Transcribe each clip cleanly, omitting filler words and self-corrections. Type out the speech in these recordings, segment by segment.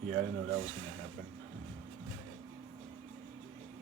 Yeah, I didn't know that was gonna happen.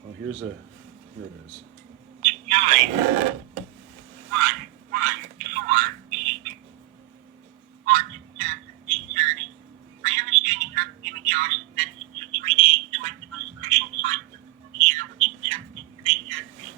Well, here it is. 91148. Martin says at 8:30. I understand you haven't given Josh his medicine for 3 days during the most crucial times of the school year, which is testing and day testing.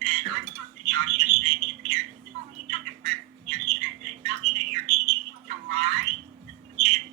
And I spoke to Josh yesterday in his care. He told me you took his medicine yesterday. Now either you're teaching him to lie, which is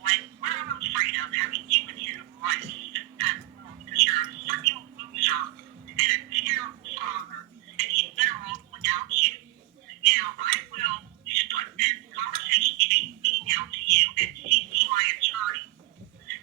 what I'm afraid of having you in his life at home because you're a fucking loser and a terrible father, and he's better off without you. Now, I will put this conversation in an email to you and CC my attorney,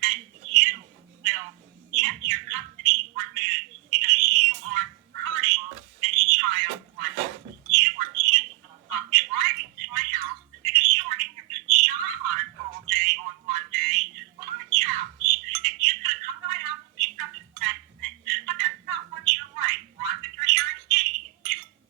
and you will get your custody removed because you are hurting this child's life. You are capable of driving to my house because you were in your pajamas all day on Monday on the couch, and you could have come to my house and picked up his medicine, but that's not what you're like, Ron, because you're an idiot.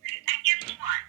And guess what?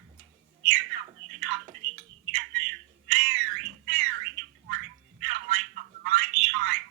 You're going to lose custody because this is very, very important to the life of my child.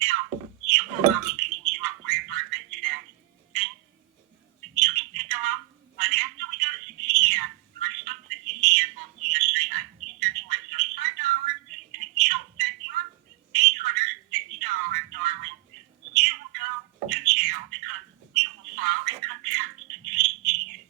Now, you will not be picking him up for your birthday today. And you can pick him up when after we go to CCS. I spoke to the CCS also yesterday. I will be sending my $35, and if you don't send your $850, darling, you will go to jail because we will file a contempt petition to you.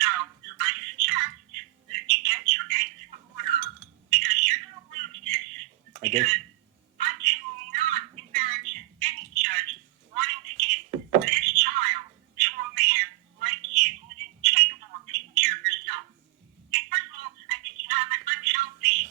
So I suggest you get your eggs in order because you're going to lose this. I did. Because I cannot imagine any judge wanting to give this child to a man like you who is incapable of taking care of yourself. And first of all, I think you have an unhealthy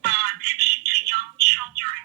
addiction to young children,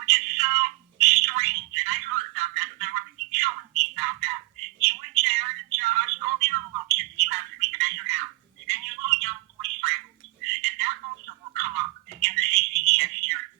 which is so strange. And I heard about that because I remember you telling me about that. You and Jared and Josh, all the other little kids that you have sleeping at your house, and your little young boyfriends. And that also will come up in the CCES hearing.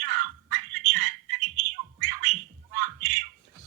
So I suggest that if you really want to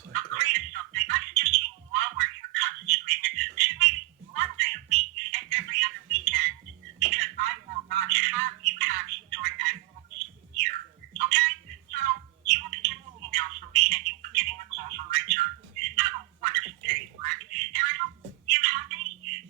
agree to something, I suggest you lower your custody agreement to maybe 1 day a week and every other weekend, because I will not have you have him during that whole school year. Okay? So you will be getting an email from me and you will be getting a call from my attorney. Have a wonderful day, Black. And I hope you have a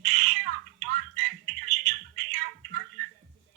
terrible birthday because you're just a terrible person.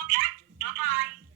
Okay? Bye-bye.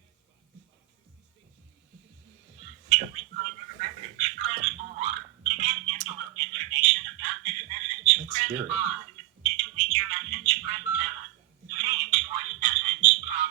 To leave a message, press 4. To get envelope information about this message, That's press scary. 5. To delete your message, press 7. Saved voice message from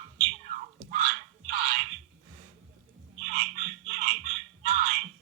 215669.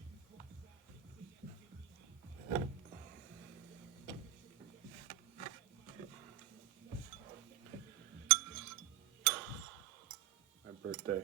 My birthday.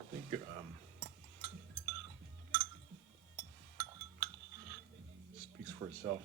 I think speaks for itself.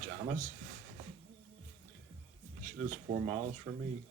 Pajamas. She lives 4 miles from me.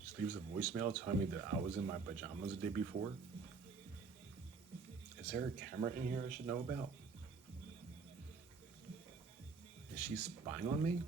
Just leaves a voicemail telling me that I was in my pajamas the day before. Is there a camera in here I should know about? Is she spying on me?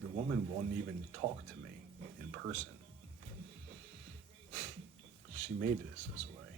The woman won't even talk to me in person. She made this way.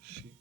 She.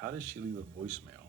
How does she leave a voicemail?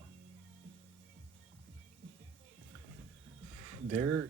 There.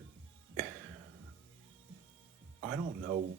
I don't know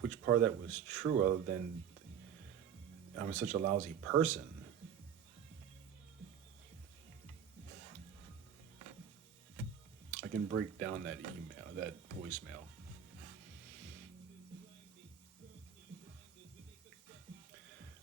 which part of that was true, other than I'm such a lousy person. I can break down that email, that voicemail.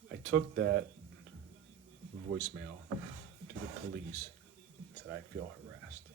I took that voicemail to the police and said I feel harassed.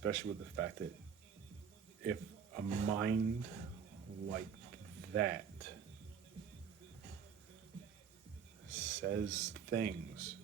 especially with the fact that if a mind like that says things,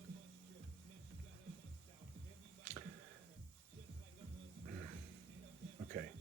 okay,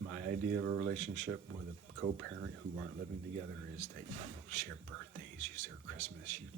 my idea of a relationship with a co-parent who aren't living together is that you share birthdays, you share Christmas, you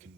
can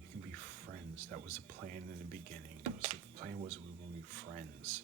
you can be friends. That was the plan in the beginning. The plan was we will be friends.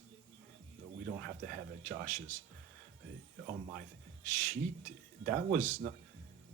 We don't have to have a Josh's on my. She that was not.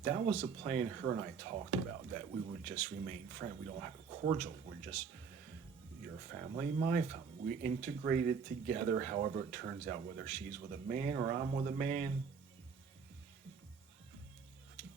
That was the plan her and I talked about. That we would just remain friends. We don't have a cordial. We're just your family, my family. We integrate it together. However it turns out, whether she's with a man or I'm with a man.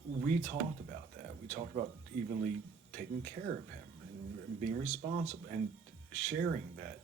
We talked about that. We talked about evenly taking care of him and being responsible and sharing that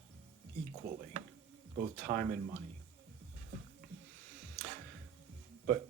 equally, both time and money. But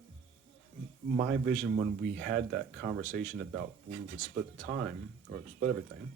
my vision when we had that conversation about we would split the time or split everything,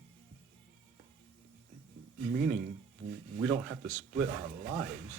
meaning we don't have to split our lives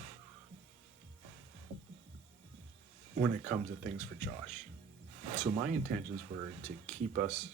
when it comes to things for Josh. So my intentions were to keep us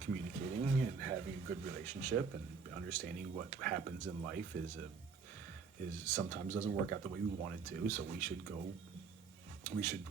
communicating and having a good relationship and understanding what happens in life is sometimes doesn't work out the way we want it to. So we should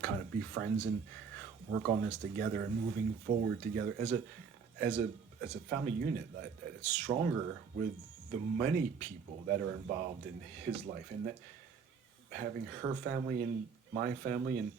kind of be friends and work on this together and moving forward together as a family unit that it's stronger with the many people that are involved in his life, and that having her family and my family and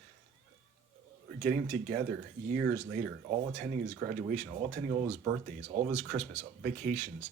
getting together years later, all attending his graduation, all attending all his birthdays, all of his Christmas vacations,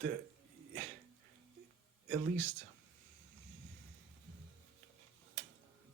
the, at least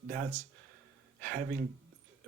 that's having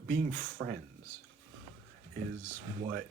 being friends is what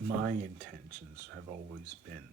my intentions have always been.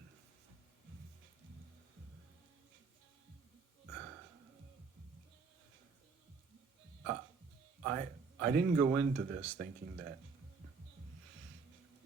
I I didn't go into this thinking that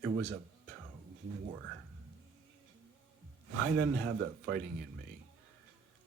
it was a war. I didn't have that fighting in me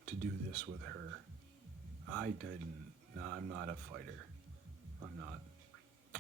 to do this with her. I didn't. No, I'm not a fighter. I'm not.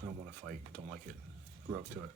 I don't want to fight. Don't like it. Grew up to it.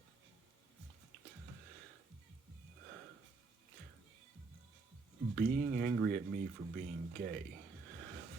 Being angry at me for being gay,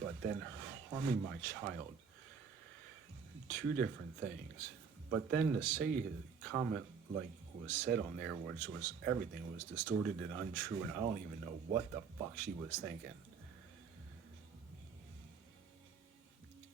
but then harming my child. Two different things. But then to say a comment like was said on there, which was everything was distorted and untrue, and I don't even know what the fuck she was thinking.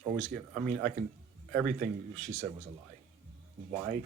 Always get. I mean, I can. Everything she said was a lie. Why?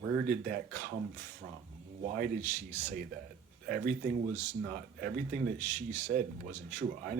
Where did that come from? Why did she say that? Everything was not. Everything that she said wasn't true. I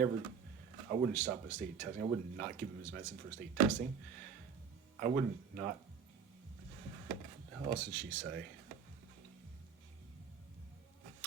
wouldn't stop at state testing. I would not give him his medicine for state testing. I wouldn't not. How else did she say?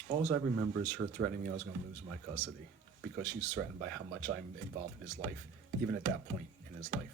All I remember is her threatening me I was going to lose my custody because she's threatened by how much I'm involved in his life, even at that point in his life.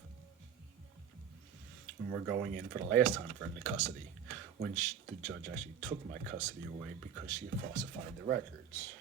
When we're going in for the last time for him to custody, when the judge actually took my custody away because she had falsified the records,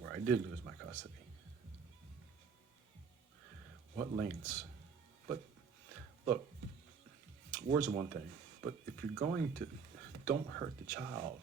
where I did lose my custody. What lengths? But look, wars are one thing, but if you're going to, don't hurt the child.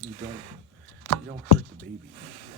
You don't hurt the baby.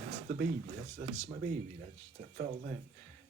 That's the baby. That's my baby. That fell in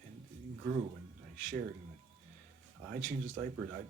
and grew, and I shared, and I changed his diapers. I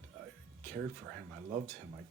cared for him. I loved him. I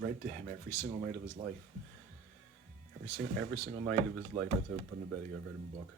read to him every single night of his life. Every single night of his life, I took him put him to bed. I read him a book.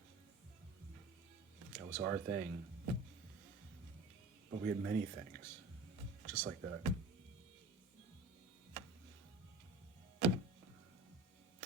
That was our thing. But we had many things, just like that.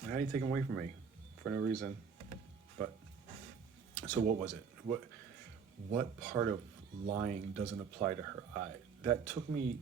How do you take him away from me for no reason? But so what was it? What part of lying doesn't apply to her? That took me.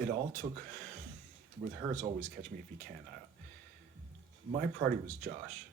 It all took. With her, it's always catch me if you can. My priority was Josh,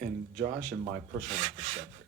and Josh and my personal life were separate.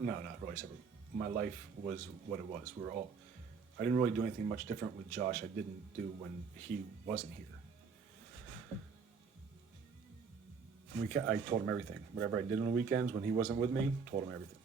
No, not really separate. My life was what it was. We were all. I didn't really do anything much different with Josh. I didn't do when he wasn't here. I told him everything. Whatever I did on the weekends when he wasn't with me, told him everything.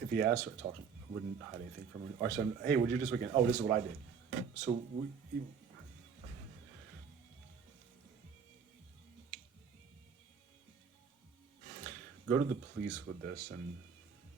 If he asked, I talked to him. I wouldn't hide anything from him. Or I said, hey, what'd you do this weekend? Oh, this is what I did. So go to the police with this, and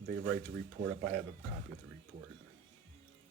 they write the report up. I have a copy of the report.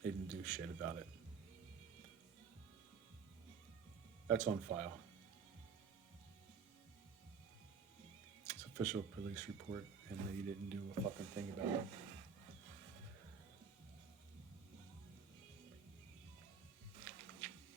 They didn't do shit about it. That's on file. It's official police report, and they didn't do a fucking thing about it.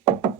But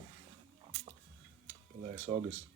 last August,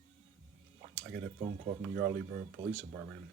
I got a phone call from the Yardley Borough Police Department,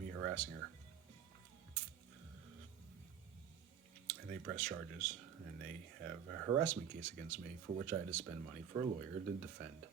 me harassing her. And they pressed charges, and they have a harassment case against me, for which I had to spend money for a lawyer to defend.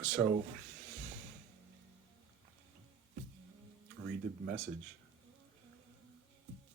So, read the message.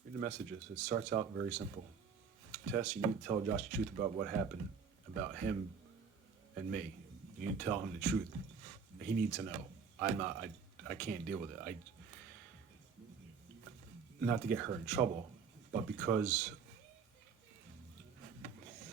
Read the messages. It starts out very simple. Tess, you need to tell Josh the truth about what happened, about him and me. You need to tell him the truth. He needs to know. I can't deal with it. Not to get her in trouble, but because,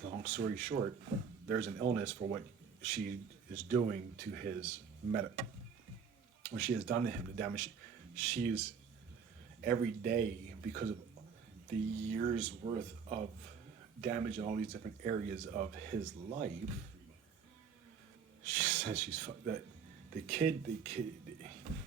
long story short, there's an illness for what she is doing to his what she has done to him, the damage she is every day, because of the years worth of damage in all these different areas of his life. She says that the kid,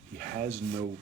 he has no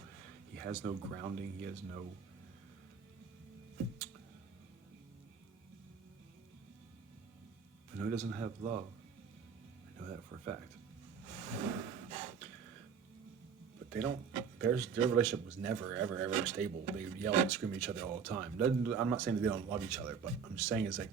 grounding. He has no. I know he doesn't have love. I know that for a fact. But they don't. Their relationship was never, ever, ever stable. They yell and scream at each other all the time. I'm not saying that they don't love each other, but I'm just saying it's like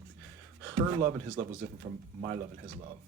her love and his love was different from my love and his love.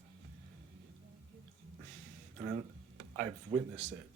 And I've witnessed it.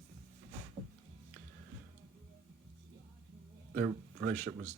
Their relationship was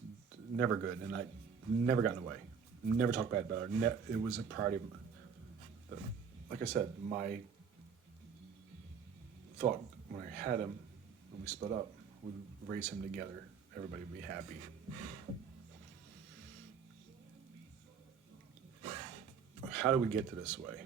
never good, and I never got in the way. Never talked bad about her. It was a priority of mine. Like I said, my thought when I had him, when we split up, we'd raise him together. Everybody would be happy. How do we get to this way?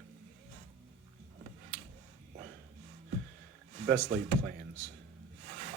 Best laid plans.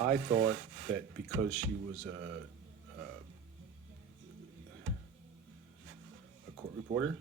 I thought that because she was a court reporter,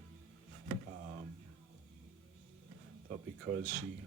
thought because she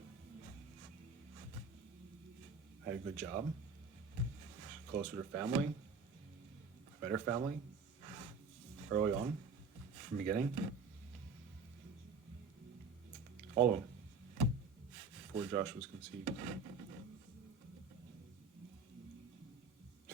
had a good job, close with her family, a better family, early on, from the beginning, all of them, before Josh was conceived.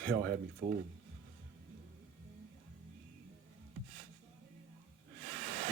They all had me fooled.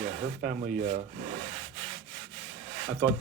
Yeah, her family, I thought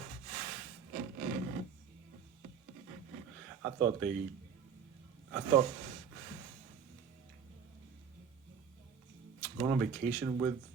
going on vacation with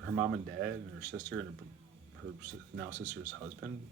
her mom and dad and her sister and her now sister's husband,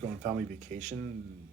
going on family vacation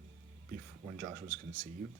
when Josh was conceived.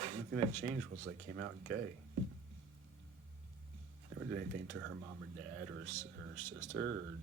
The only thing that changed was I came out gay. Never did anything to her mom or dad or her sister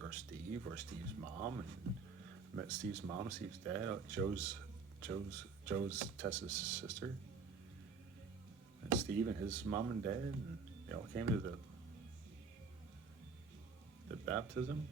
or Steve or Steve's mom. And I met Steve's mom, Steve's dad, Joe's Tessa's sister, and Steve and his mom and dad, and they all came to the baptism.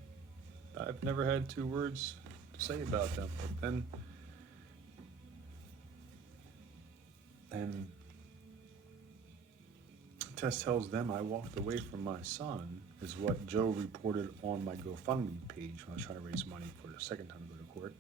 I've never had two words to say about them, but then Tess tells them I walked away from my son, is what Joe reported on my GoFundMe page when I was trying to raise money for the second time to go to court.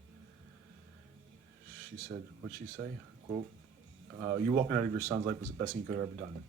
She said, what'd she say? Quote, you walking out of your son's life was the best thing you could have ever done.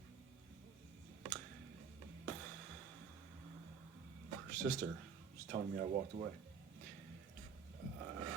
Her sister was telling me I walked away.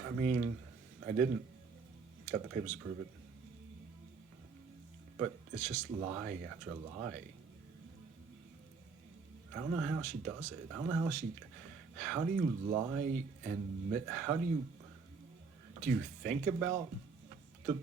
I mean, I didn't. Got the papers to prove it. But it's just lie after lie. I don't know how she does it. I don't know how do you lie and how do you think about the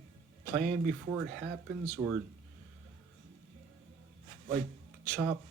plan before it happens, or like Chop,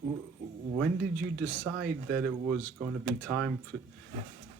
when did you decide that it was going to be time for,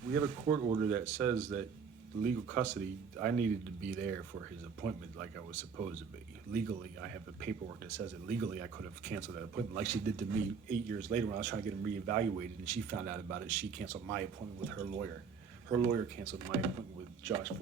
we have a court order that says that legal custody, I needed to be there for his appointment like I was supposed to be. Legally, I have the paperwork that says that legally I could have canceled that appointment like she did to me 8 years later when I was trying to get him reevaluated and she found out about it. She canceled my appointment with her lawyer. Her lawyer canceled my appointment with Josh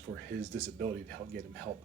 for his disability to help get him help.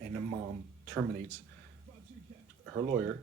And the mom terminates her lawyer,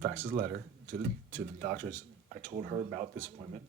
faxes a letter to the doctors. I told her about this appointment,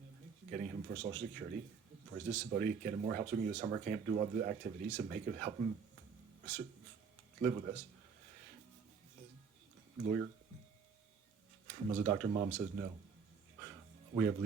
getting him for Social Security, for his disability, get him more help so we can go to summer camp, do other activities, and help him live with this. Lawyer, as a doctor, mom says no. We have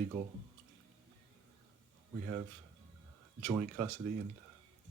joint custody, and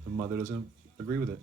the mother doesn't agree with it.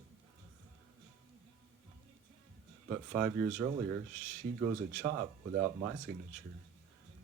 But 5 years earlier, she goes to Chop without my signature,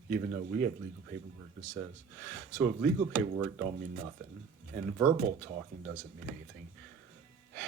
even though we have legal paperwork that says. So if legal paperwork don't mean nothing, and verbal talking doesn't mean anything,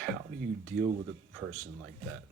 how do you deal with a person like that?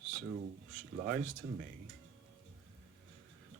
So she lies to me,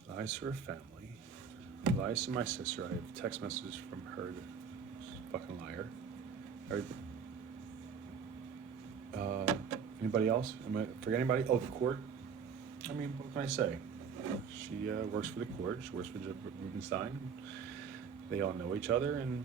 lies to her family, lies to my sister. I have text messages from her that fucking liar. Everything. Anybody else? Am I forget anybody? Oh, the court. I mean, what can I say? She works for the court. She works for Judge Rubenstein. They all know each other, and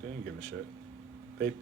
they didn't give a shit. They.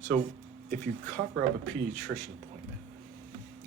So, if you cover up a pediatrician appointment,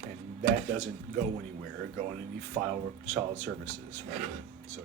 and that doesn't go anywhere, and you file with child services, right? So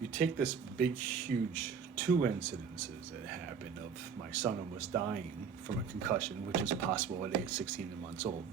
you take this big, huge 2 incidences that happened of my son almost dying from a concussion, which is possible at age 16 months old.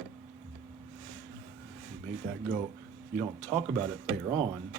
You make that go. You don't talk about it later on.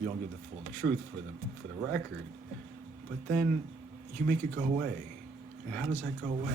You don't give the full truth for the record. But then you make it go away. And how does that go away?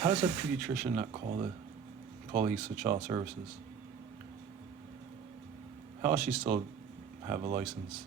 How does a pediatrician not call the police or child services? How does she still have a license?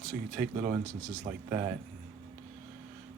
So you take little instances like that, and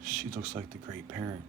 she looks like the great parent.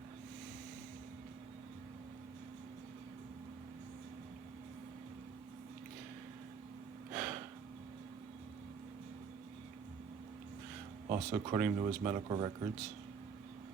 Also, according to his medical records,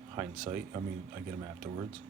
hindsight, I get him afterwards,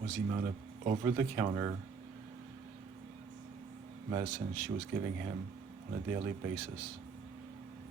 was the amount of over-the-counter medicine she was giving him on a daily basis,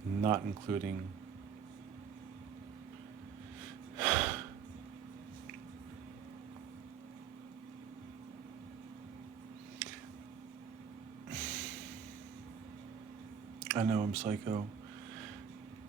not including I know I'm psycho,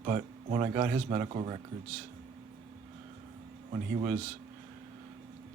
but when I got his medical records, when he was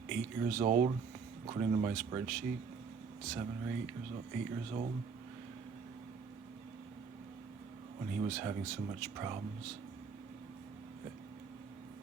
8 years old, according to my spreadsheet, 7 or 8 years old, when he was having so much problems,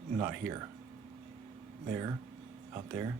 not here, there, out there,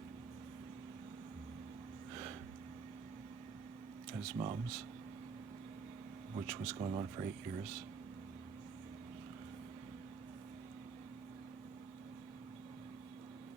at his mom's, which was going on for 8 years.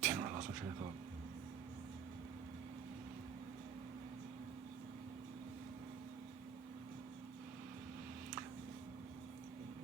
Damn, I lost my train of thought.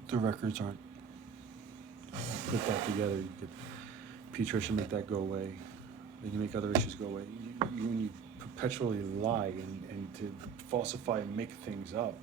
The records aren't. Put that together. You could pediatrician make that go away. Then you make other issues go away. When you perpetually lie and to falsify and make things up.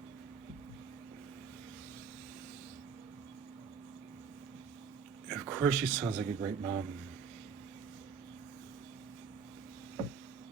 Of course, she sounds like a great mom.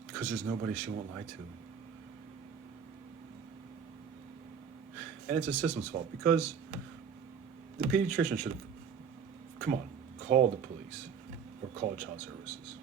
Because there's nobody she won't lie to. And it's a system's fault because the pediatrician should have come on, call the police or call child services.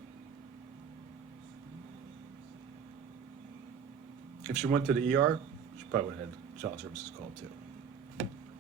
If she went to the ER, she probably would have had child services called too.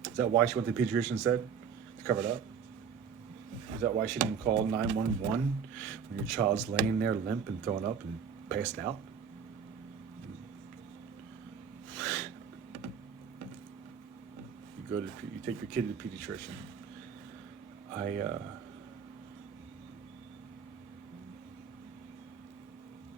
Is that why she went to the pediatrician instead? To cover it up? Is that why she didn't call 911 when your child's laying there limp and throwing up and passed out? You take your kid to the pediatrician.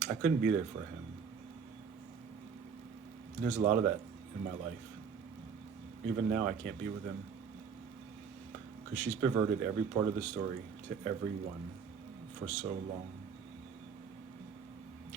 I couldn't be there for him. There's a lot of that in my life. Even now, I can't be with him because she's perverted every part of the story to everyone for so long.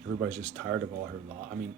Everybody's just tired of all her lies. I mean,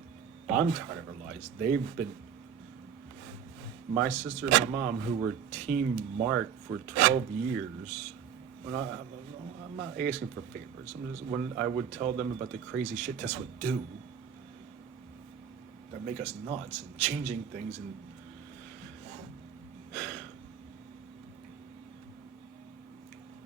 I'm tired of her lies. They've been. My sister and my mom, who were Team Mark for 12 years, I'm not asking for favors. When I would tell them about the crazy shit Tess would do that make us nuts and changing things, and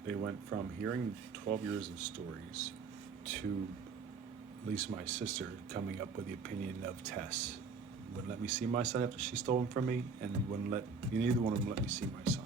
they went from hearing 12 years of stories to at least my sister coming up with the opinion of Tess. Wouldn't let me see my son after she stole him from me, and neither one of them let me see my son.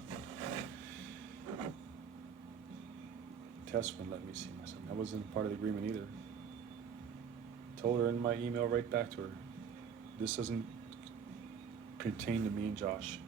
Tess wouldn't let me see my son. That wasn't part of the agreement either. Told her in my email right back to her, this doesn't pertain to me and Josh.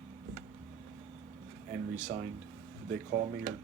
And resigned. Did they call me or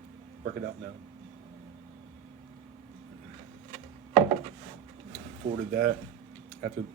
work it out? No. Forwarded that. After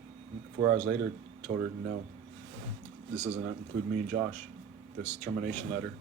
4 hours later, told her no. This doesn't include me and Josh. This termination letter.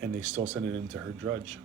And they still sent it in to her judge.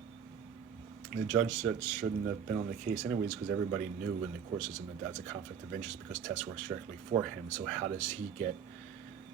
The judge said shouldn't have been on the case anyways because everybody knew in the court system that that's a conflict of interest because Tess works directly for him. So how does he get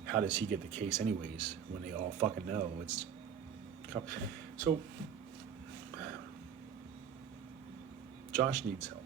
the case anyways when they all fucking know it's so Josh needs help.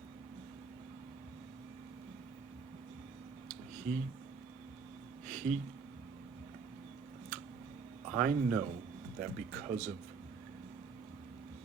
I know that because of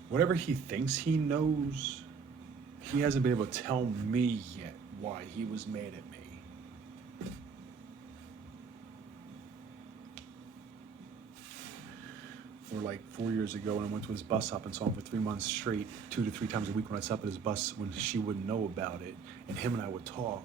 whatever he thinks he knows, he hasn't been able to tell me yet why he was mad at me. Or like 4 years ago when I went to his bus stop and saw him for 3 months straight, 2 to 3 times a week when I stopped at his bus when she wouldn't know about it, and him and I would talk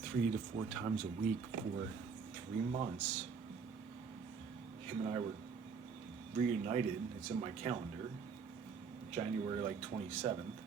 3 to 4 times a week for 3 months. Him and I were reunited, it's in my calendar, January like 27th,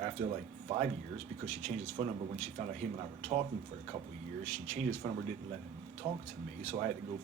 after like 5 years, because she changed his phone number when she found out him and I were talking for a couple of years. She changed his phone number, didn't let him talk to me, so I had to go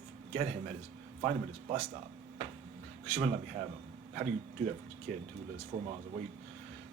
find him at his bus stop, because she wouldn't let me have him. How do you do that for a kid who lives 4 miles away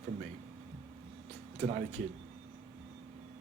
from me? Deny the kid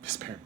his parent.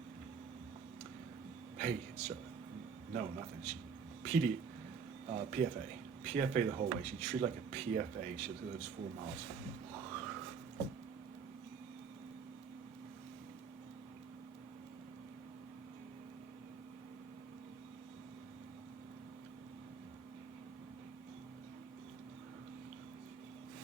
Hey, it's no, nothing. PFA the whole way. She treated like a PFA. She lives 4 miles.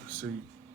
So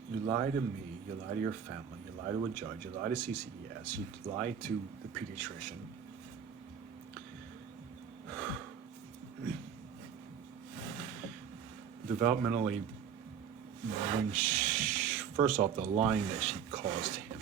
you lie to me, you lie to your family, you lie to a judge, you lie to CCES, you lie to the pediatrician. Developmentally, first off, the lying that she caused him,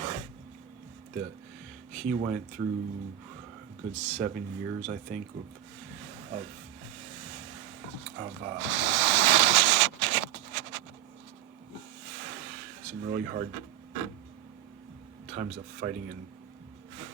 he went through a good 7 years, I think, of some really hard times of fighting and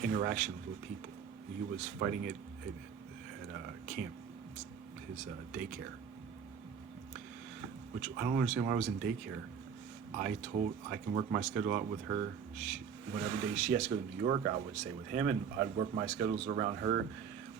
interaction with people. He was fighting at camp, his daycare. Which I don't understand why I was in daycare. I can work my schedule out with her. Whatever day she has to go to New York, I would stay with him, and I'd work my schedules around her.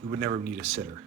We would never need a sitter.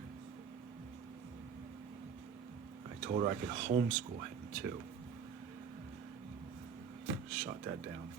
I told her I could homeschool him too. Shot that down.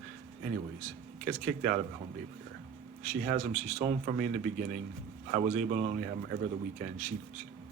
Anyways, he gets kicked out of a home daycare. She has him. She stole him from me in the beginning. I was able to only have him every other weekend. She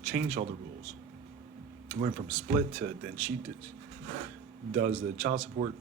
changed all the rules. Went from split to then she did does the child support.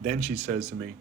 Then she says to me,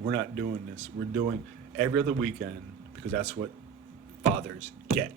we're not doing this. We're doing every other weekend because that's what fathers get.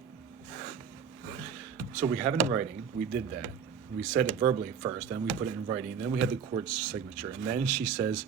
So we have it in writing. We did that. We said it verbally at first, then we put it in writing, then we had the court's signature, and then she says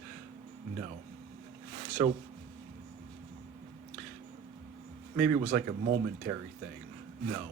no. So maybe it was like a momentary thing. No.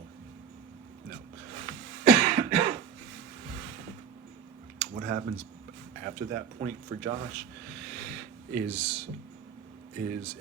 What happens after that point for Josh is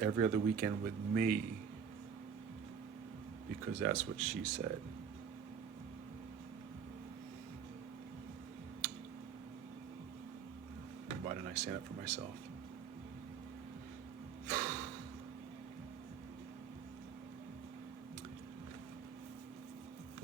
every other weekend with me, because that's what she said. Why didn't I stand up for myself?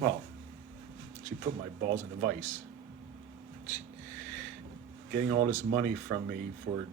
Well, she put my balls in a vice. Getting all this money from me for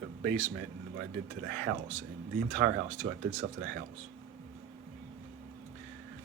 the basement and what I did to the house, and the entire house too. I did stuff to the house.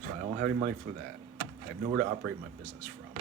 So I don't have any money for that. I have nowhere to operate my business from.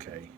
Okay?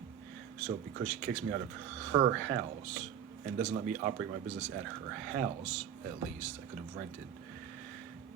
So because she kicks me out of her house and doesn't let me operate my business at her house, at least, I could have rented.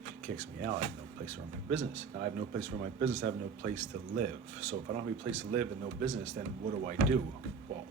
She kicks me out, I have no place to run my business. Now I have no place to run my business, I have no place to live. So if I don't have any place to live and no business, then what do I do? Well,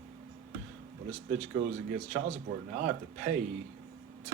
this bitch goes and gets child support. Now I have to pay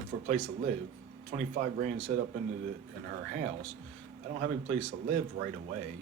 for a place to live. 25 grand set up in her house. I don't have any place to live right away.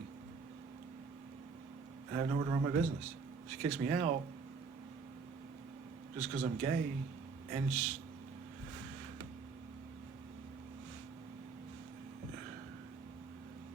And I have nowhere to run my business. She kicks me out just because I'm gay, and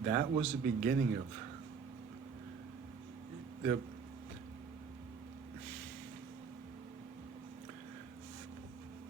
that was the beginning of the.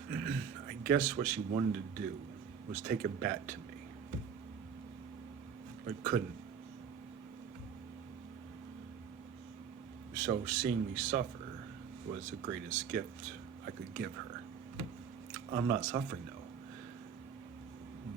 I guess what she wanted to do was take it back to me, but couldn't. So seeing me suffer was the greatest gift I could give her. I'm not suffering though.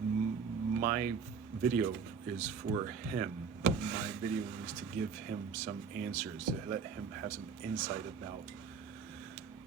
My video is for him. My video is to give him some answers, to let him have some insight about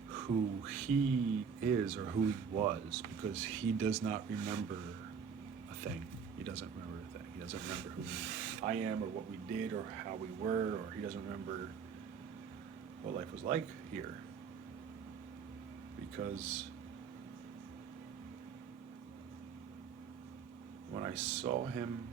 who he is or who he was, because he does not remember a thing. He doesn't remember a thing. He doesn't remember who I am or what we did or how we were, or he doesn't remember what life was like here. Because when I saw him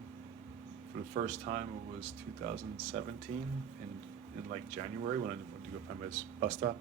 for the first time, it was 2017 in like January when I went to go find his bus stop.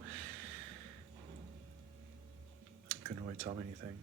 Couldn't really tell me anything.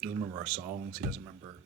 He doesn't remember our songs. He doesn't remember.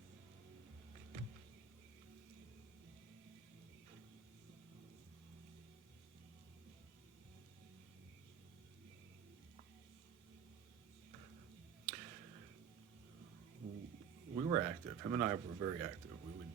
We were active. Him and I were very active. We would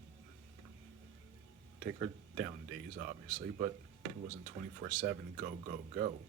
take our down days, obviously, but it wasn't 24/7 go, go, go.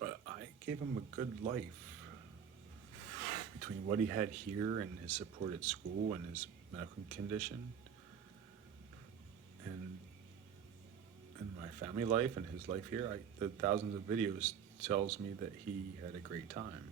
But I gave him a good life between what he had here and his support at school and his medical condition and my family life and his life here. The thousands of videos tells me that he had a great time.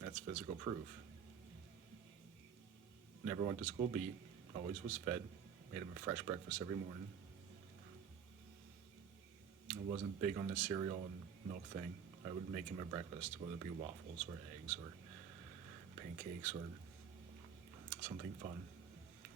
That's physical proof. Never went to school beat, always was fed, made him a fresh breakfast every morning. I wasn't big on the cereal and milk thing. I would make him a breakfast, whether it be waffles or eggs or pancakes or something fun.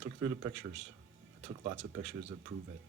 Look through the pictures. I took lots of pictures to prove it.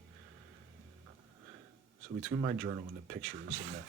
So between my journal and the pictures and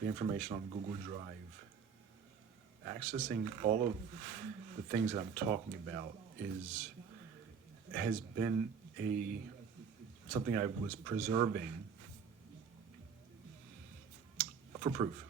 the information on Google Drive, accessing all of the things that I'm talking about has been something I was preserving for proof.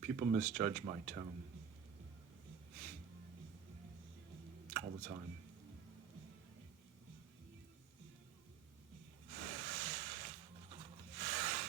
People misjudge my tone. all the time.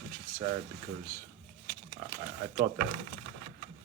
Which is sad because I thought that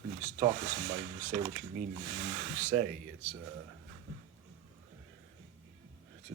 when you talk to somebody and you say what you mean and you say, it's a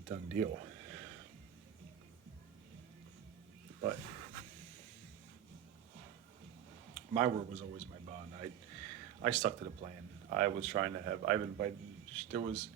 done deal. But my word was always my bond. I stuck to the plan. I've invited, there was,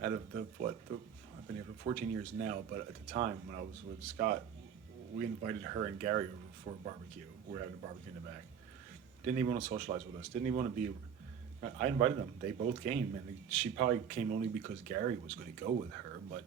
out of I've been here for 14 years now, but at the time when I was with Scott, we invited her and Gary over for a barbecue. We were having a barbecue in the back. Didn't even want to socialize with us. Didn't even want to be. I invited them. They both came, and she probably came only because Gary was going to go with her, but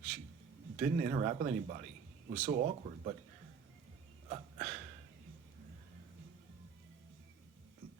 she didn't interact with anybody. It was so awkward, but.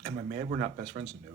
Am I mad we're not best friends? No.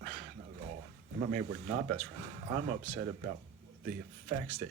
Not at all. I'm not mad we're not best friends. I'm upset about the effects that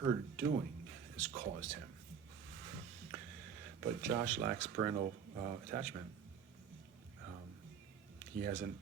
her doing has caused him. But Josh lacks parental attachment. He hasn't.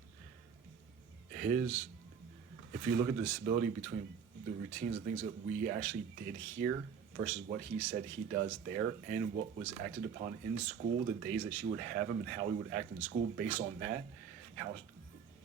If you look at the stability between the routines and things that we actually did here versus what he said he does there and what was acted upon in school, the days that she would have him and how he would act in school based on that, how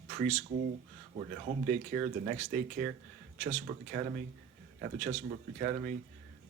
preschool or the home daycare, the next daycare, Chesterbrook Academy, after Chesterbrook Academy,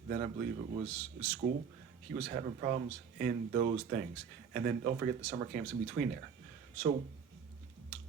then I believe it was school, he was having problems in those things. And then don't forget the summer camps in between there. So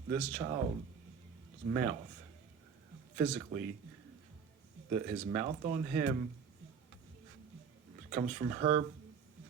this child's mouth, physically, his mouth on him comes from her.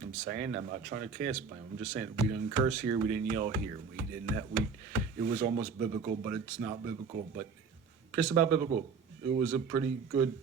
I'm not trying to cast blame. I'm just saying we didn't curse here, we didn't yell here, it was almost biblical, but it's not biblical, but just about biblical. It was a pretty good,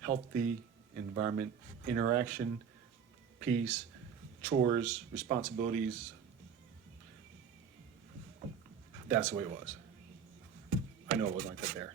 healthy environment, interaction, peace, chores, responsibilities. That's the way it was. I know it wasn't like that there.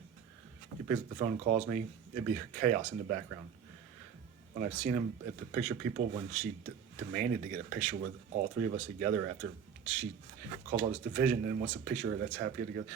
He picks up the phone, calls me, it'd be chaos in the background. When I've seen him at the picture people, when she demanded to get a picture with all three of us together after she calls all this division and wants a picture that's happy together.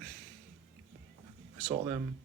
I saw them.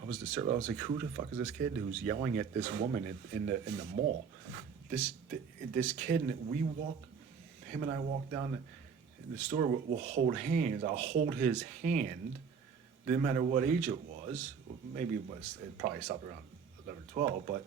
I was disturbed. I was like, "Who the fuck is this kid who's yelling at this woman in the mall?" This kid, and him and I walk down the store. We'll hold hands. I'll hold his hand. Didn't matter what age it was. Maybe it probably stopped around 11 or 12, but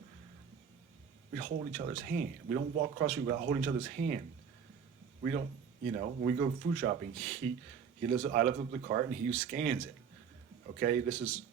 we hold each other's hand. We don't walk across the street without holding each other's hand. We don't, when we go food shopping, I lift up the cart and he scans it. Okay, this is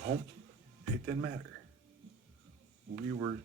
home. It didn't matter. We were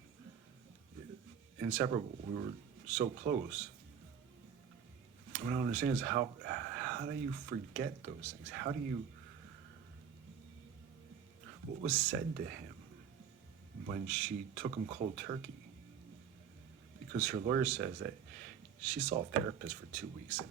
inseparable. We were so close. What I don't understand is how do you forget those things? What was said to him when she took him cold turkey? Because her lawyer says that she saw a therapist for 2 weeks, and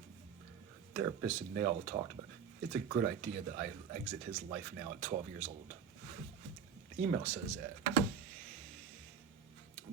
therapists and they all talked about it's a good idea that I exit his life now at 12 years old. The email says that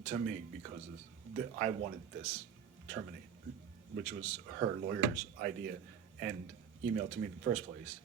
to me because I wanted this terminated, which was her lawyer's idea and emailed to me in the first place.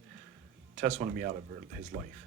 Tess wanted me out of his life.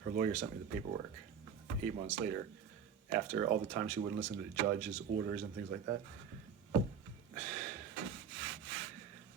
Her lawyer sent me the paperwork 8 months later, after all the time she wouldn't listen to the judge's orders and things like that.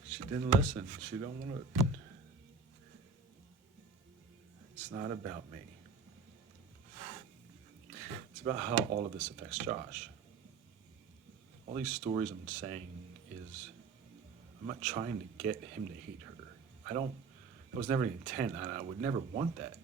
She didn't listen. She don't want to. It's not about me. It's about how all of this affects Josh. All these stories I'm saying is, I'm not trying to get him to hate her. That was never the intent, and I would never want that.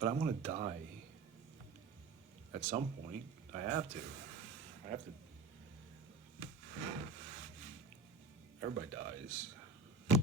But I want to die at some point. I have to. Everybody dies. But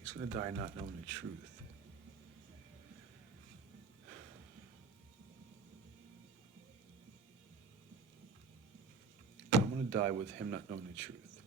he's going to die not knowing the truth. I'm going to die with him not knowing the truth.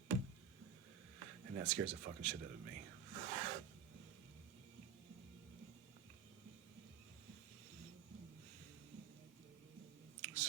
And that scares the fucking shit out of me.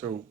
So,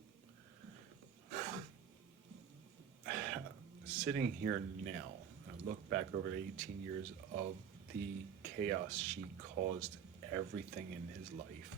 sitting here now, I look back over the 18 years of the chaos she caused everything in his life.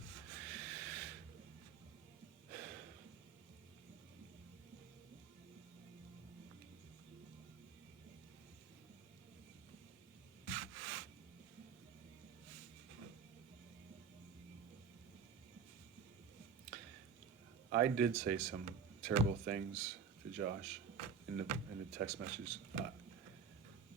I did say some terrible things to Josh in the text messages the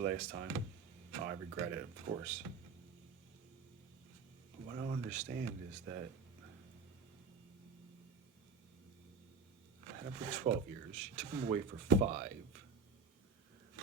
last time. I regret it, of course. What I don't understand is that I had him for 12 years. She took him away for 5.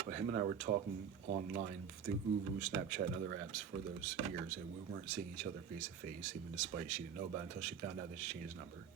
But him and I were talking online through Uvu, Snapchat, and other apps for those years, and we weren't seeing each other face to face, even despite she didn't know about it until she found out that she changed his number.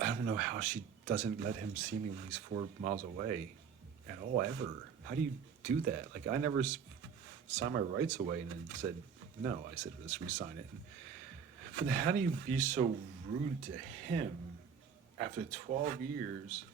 I don't know how she doesn't let him see me when he's 4 miles away at all, ever. How do you do that? Like, I never signed my rights away and then said, no. I said, let's re-sign it. But how do you be so rude to him after 12 years?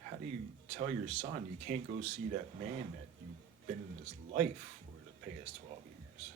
How do you tell your son you can't go see that man that you've been in his life for the past 12 years?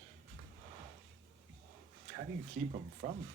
How do you keep him from?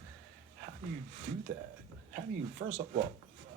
How do you do that? How do you, first of all, well,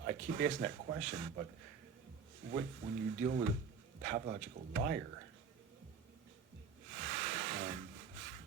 I keep asking that question, but when you deal with a pathological liar,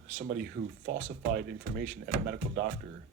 somebody who falsified information at a medical doctor,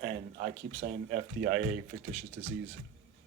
and I keep saying FDIA, fictitious disease,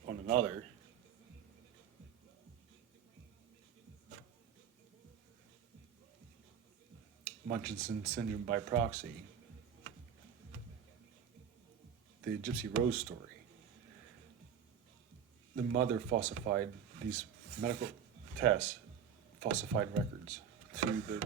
on another, Munchausen syndrome by proxy, the Gypsy Rose story. The mother falsified these medical tests, falsified records to the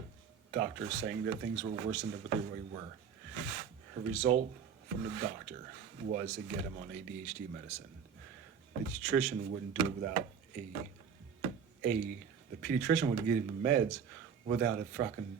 doctor saying that things were worse than what they really were. Her result from the doctor was to get him on ADHD medicine. The pediatrician wouldn't do it without the pediatrician would give him meds without a fucking,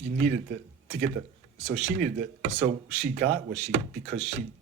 you needed to get the, so she needed it, so she got what because she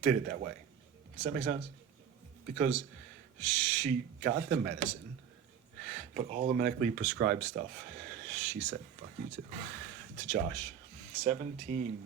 did it that way. Does that make sense? Because she got the medicine, but all the medically prescribed stuff, she said, fuck you too, to Josh. 17,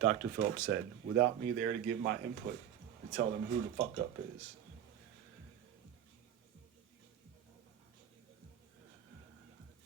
Dr. Phillips said, without me there to give my input, to tell them who the fuck up is.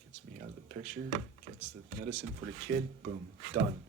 Gets me out of the picture, gets the medicine for the kid, boom, done.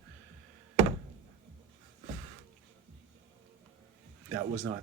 I was not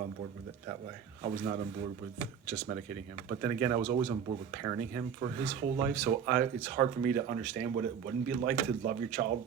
on board with it that way. I was not on board with just medicating him. But then again, I was always on board with parenting him for his whole life. So it's hard for me to understand what it wouldn't be like to love your child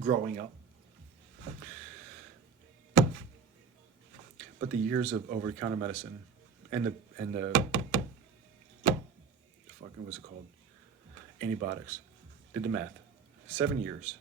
growing up. But the years of over-the-counter medicine and the fucking, what's it called? Antibiotics. Did the math. 7 years.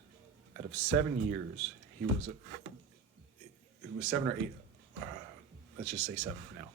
Out of 7 years, it was 7 or 8. Let's just say 7 for now.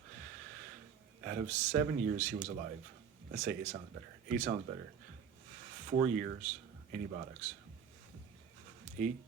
Out of 7 years he was alive, let's say 8 sounds better. 8 sounds better. 4 years, antibiotics. 8?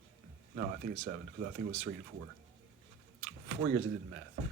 No, I think it's 7, because I think it was 3 and 4. 4 years I did the math.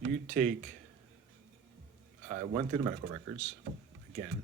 You take, I went through the medical records, again,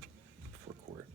before court.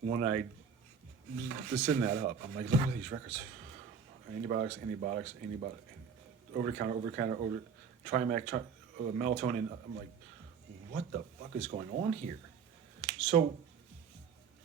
When I just send that up, I'm like, look at these records. Antibiotics, over-the-counter, Trimac, melatonin. I'm like, what the fuck is going on here? So,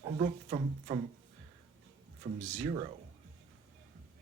I look from 0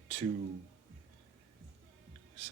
to,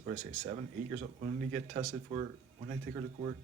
what did I say, 7, 8 years old? When did he get tested for, when did I take her to court?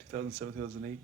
2007, 2008?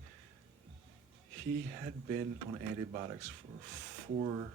He had been on antibiotics for 4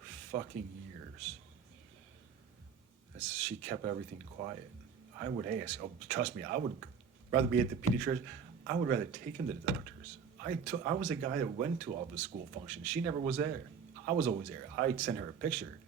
fucking years. As she kept everything quiet. I would ask, oh, trust me, I would rather be at the pediatrician. I would rather take him to the doctors. I was a guy that went to all the school functions. She never was there. I was always there. I sent her a picture.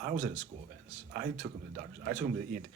I was at the school events. I took him to the doctors. I took him to the ENT.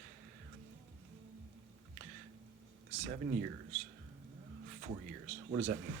7 years, 4 years. What does that mean?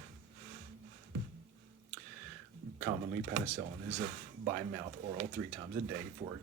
Commonly, penicillin is a by mouth oral 3 times a day for a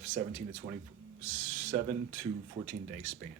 17 to 27 to 14 day span.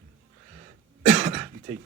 You take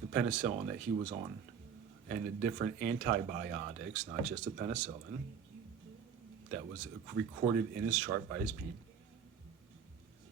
the penicillin that he was on and the different antibiotics, not just the penicillin, that was recorded in his chart by his ped.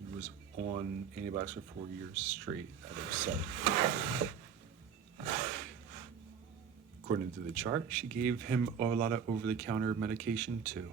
He was on antibiotics for 4 years straight out of 7. According to the chart, she gave him a lot of over-the-counter medication too.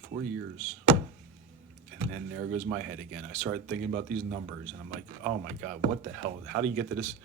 "4 years. And then there goes my head again. I started thinking about these numbers, and I'm like, oh my God, what the hell? How do you get to this?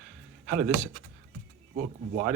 How did this? Well, why,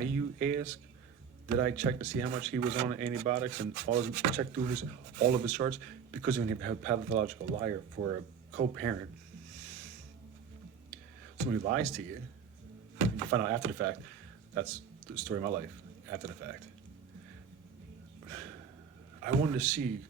you ask? Did I check to see how much he was on antibiotics and check through all of his charts? Because when you have a pathological liar for a co-parent, someone who lies to you, and you find out after the fact, that's the story of my life, after the fact. I wanted to see,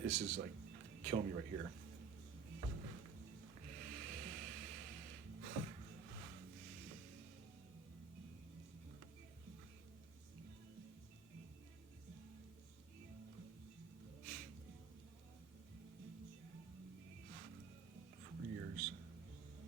this is like killing me right here.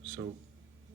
So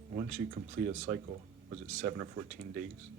once you complete a cycle, was it 7 or 14 days?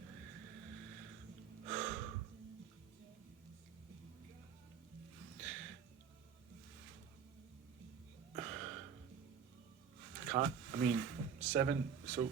I mean, 7, so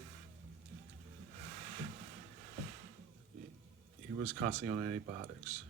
he was constantly on antibiotics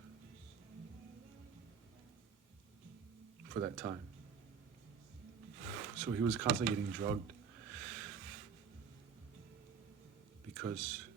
for that time. So he was constantly getting drugged because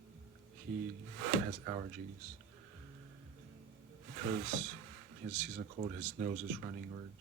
he has allergies, because he has a seasonal cold, his nose is running, or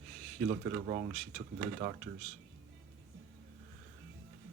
he looked at her wrong, she took him to the doctors.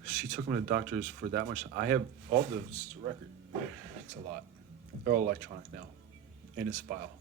She took him to the doctors for that much. I have all the record. It's a lot. They're all electronic now in his file.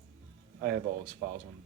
I have all his files on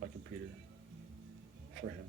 my computer for him.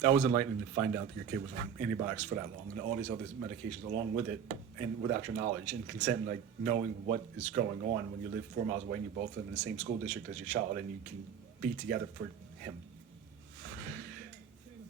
That was enlightening to find out that your kid was on antibiotics for that long and all these other medications along with it, and without your knowledge and consent, like knowing what is going on when you live 4 miles away and you both live in the same school district as your child and you can be together for him.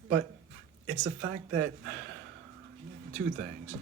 But it's the fact that, 2 things.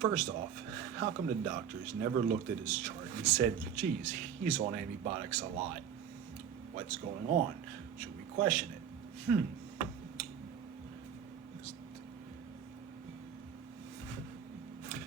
First off, how come the doctors never looked at his chart and said, geez, he's on antibiotics a lot. What's going on? Should we question it?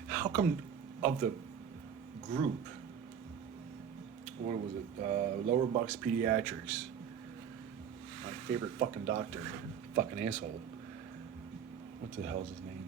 How come of the group, what was it, Lower Bucks Pediatrics, my favorite fucking doctor, fucking asshole, what the hell is his name?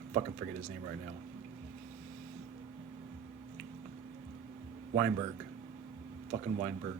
I fucking forget his name right now. Weinberg. Fucking Weinberg.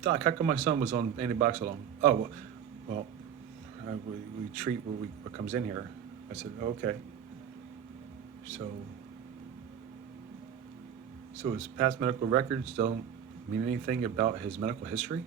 Doc, how come my son was on antibiotics so long? Oh, well, we treat what comes in here. I said, okay. So his past medical records don't mean anything about his medical history?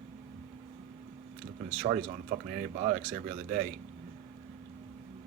Look at his chart, he's on fucking antibiotics every other day.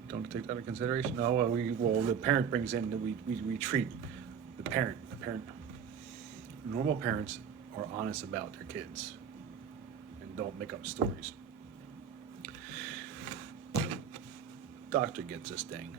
Don't take that into consideration? No, the parent brings in, we treat the parent. Normal parents are honest about their kids and don't make up stories. Doctor gets this thing.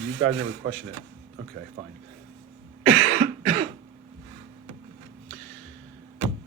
You guys never question it. Okay, fine.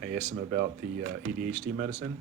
I asked him about the ADHD medicine.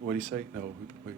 What did he say? No, wait.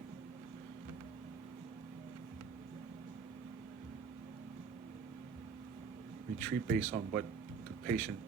We treat based on what the patient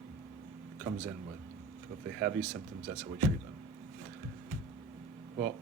comes in with. So if they have these symptoms, that's how we treat them. Well,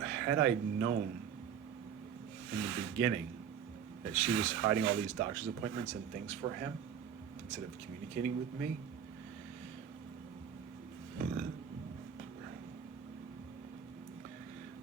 had I known in the beginning that she was hiding all these doctor's appointments and things for him instead of communicating with me.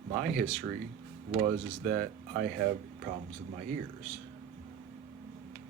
My history is that I have problems with my ears.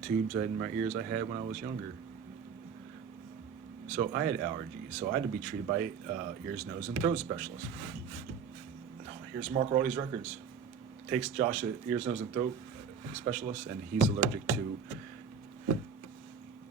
Tubes in my ears I had when I was younger. So I had allergies. So I had to be treated by ears, nose, and throat specialist. Here's Mark Rawley's records. Takes Josh to ears, nose, and throat specialist, and he's allergic to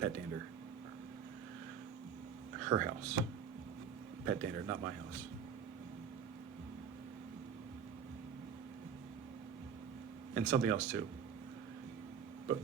pet dander. Her house. Pet dander, not my house. And something else too. But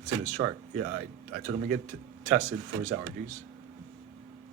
it's in his chart. Yeah, I took him to get tested for his allergies.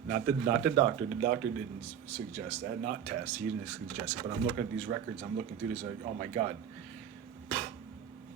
Not the doctor. The doctor didn't suggest that. Not test. He didn't suggest it. But I'm looking at these records. I'm looking through this. Like, oh my God.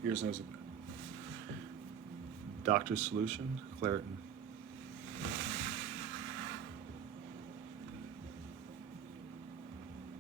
Ears, nose. Doctor's solution, Claritin.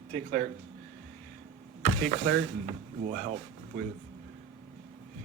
Take Claritin. Take Claritin will help with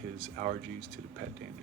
his allergies to the pet dander.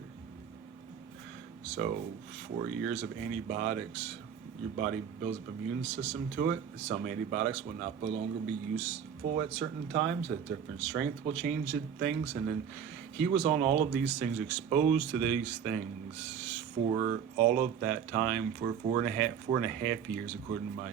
So 4 years of antibiotics, your body builds up an immune system to it. Some antibiotics will no longer be useful at certain times. At different strength will change things. And then he was on all of these things, exposed to these things for all of that time, for four and a half years, according to my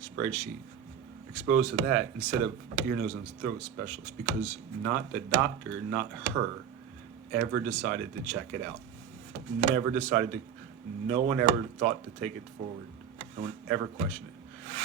spreadsheet. Exposed to that instead of ear, nose, and throat specialist, because not the doctor, not her, ever decided to check it out. Never decided to. No one ever thought to take it forward. No one ever questioned it.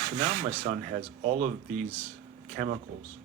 So now my son has all of these chemicals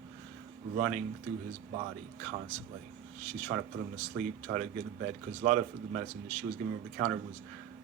running through his body constantly. She's trying to put him to sleep, try to get to bed, because a lot of the medicine that she was giving over the counter was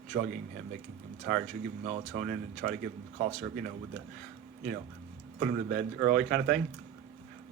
drugging him, making him tired. She would give him melatonin and try to give him cough syrup, with the, put him to bed early kind of thing.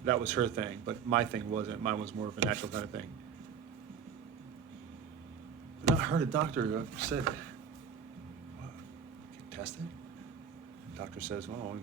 That was her thing, but my thing wasn't. Mine was more of a natural kind of thing. Not her, the doctor said, what, get tested? The doctor says, well,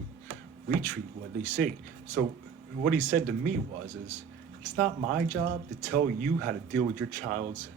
we treat what they see. So what he said to me is, it's not my job to tell you how to deal with your child's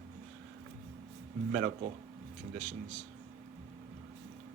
medical conditions.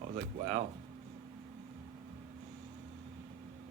I was like, wow.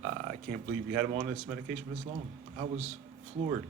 I can't believe you had him on this medication for this long. I was floored.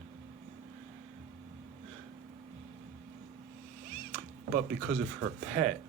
But because of her pet,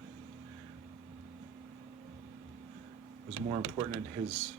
it was more important in his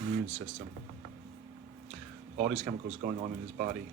immune system. All these chemicals going on in his body.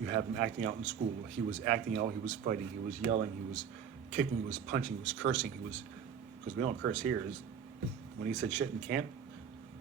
You have him acting out in school. He was acting out, he was fighting, he was yelling, he was kicking, he was punching, he was cursing, because we don't curse here. When he said shit in camp,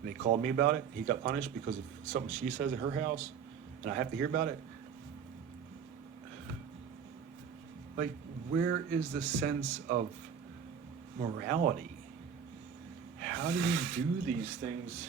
and they called me about it, he got punished because of something she says at her house, and I have to hear about it. Like, where is the sense of morality? How do you do these things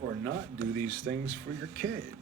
or not do these things for your kid?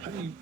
How do you...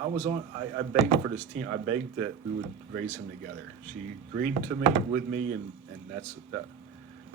I begged for this team. I begged that we would raise him together. She agreed to meet with me, and that's that.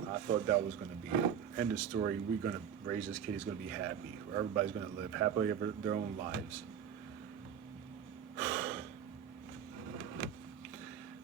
I thought that was going to be it. End of story. We're going to raise this kid. He's going to be happy. Everybody's going to live happily ever their own lives.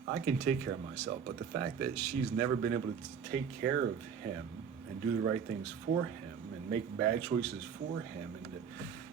I can take care of myself, but the fact that she's never been able to take care of him and do the right things for him and make bad choices for him,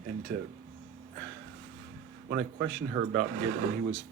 and to when I questioned her about when he was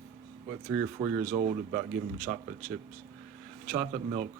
3 or 4 years old, about giving him chocolate milk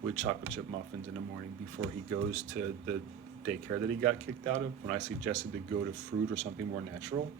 with chocolate chip muffins in the morning before he goes to the daycare that he got kicked out of, when I suggested to go to fruit or something more natural,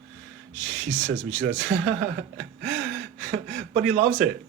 she says to me, but he loves it.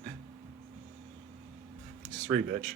He's 3, bitch.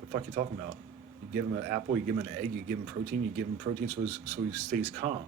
The fuck you talking about? You give him an apple, you give him an egg, you give him protein so he stays calm.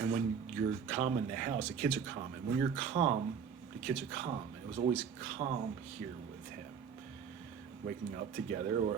And when you're calm in the house, the kids are calm. And when you're calm, the kids are calm. And it was always calm here with him. Waking up together or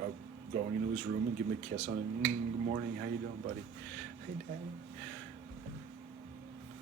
going into his room and giving him a kiss on him. Good morning, how you doing, buddy? Hey, Daddy.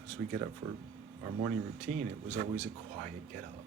So we get up for our morning routine. It was always a quiet get up.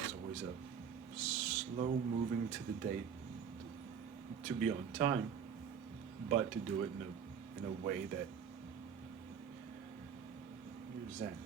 It was always a slow moving to the date, to be on time, but to do it in a way that you're zen.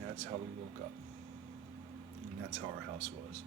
And that's how we woke up. And that's how our house was.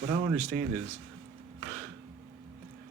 What I don't understand is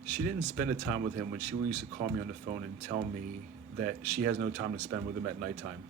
she didn't spend a time with him when she used to call me on the phone and tell me that she has no time to spend with him at nighttime.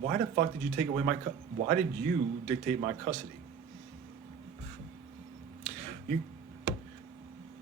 Why the fuck did you take away why did you dictate my custody? You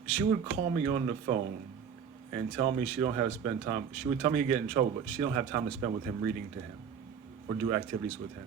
she would call me on the phone and tell me she don't have to spend time. She would tell me to get in trouble, but she don't have time to spend with him reading to him or do activities with him.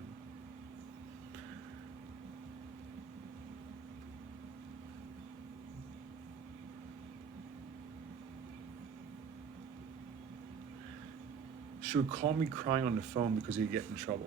She would call me crying on the phone because he'd get in trouble.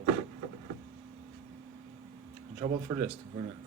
In trouble for this,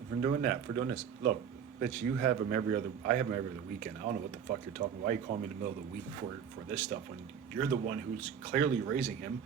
for doing that, for doing this. Look, bitch, you have him I have him every other weekend. I don't know what the fuck you're talking about. Why are you calling me in the middle of the week for this stuff when you're the one who's clearly raising him?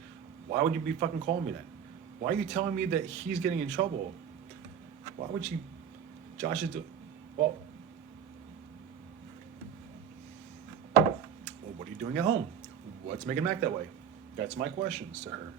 Why would you be fucking calling me then? Why are you telling me that he's getting in trouble? Why would you, Josh is doing, well, what are you doing at home? What's making him act that way? That's my questions to her.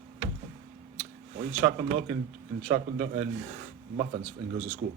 Well, eats chocolate milk and chocolate and muffins and goes to school.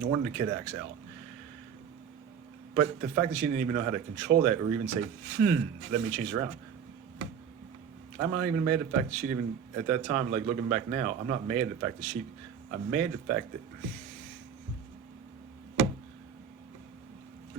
No wonder the kid acts out. But the fact that she didn't even know how to control that or even say, let me change it around. I'm not even mad at the fact that she didn't even, at that time, like looking back now, I'm not mad at the fact that I'm mad at the fact that,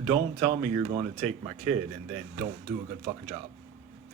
don't tell me you're going to take my kid and then don't do a good fucking job.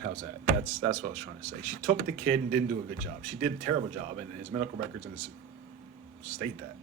How's that? That's what I was trying to say. She took the kid and didn't do a good job. She did a terrible job, and his medical records and his state that.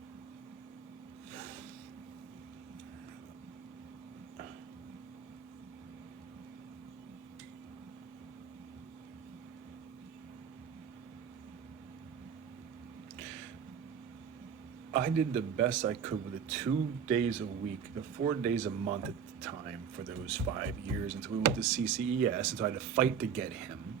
I did the best I could with the 2 days a week, the 4 days a month at the time for those 5 years until we went to CCES, until I had to fight to get him,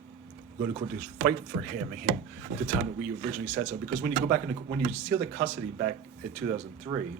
go to court to fight for him at the time that we originally said so. Because when you go back when you seal the custody back in 2003,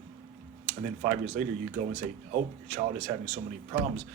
and then 5 years later you go and say, oh, your child is having so many problems,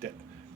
that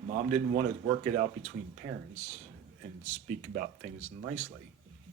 mom didn't want to work it out between parents and speak about things nicely,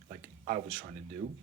like I was trying to do,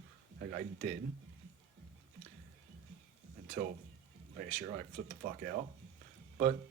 like I did. Until last year I flipped the fuck out. But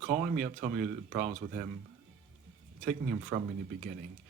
calling me up, telling me the problems with him, taking him from me in the beginning,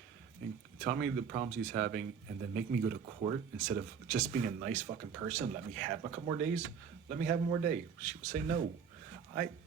and telling me the problems he's having, and then making me go to court instead of just being a nice fucking person, let me have a couple more days, let me have one more day. She would say no.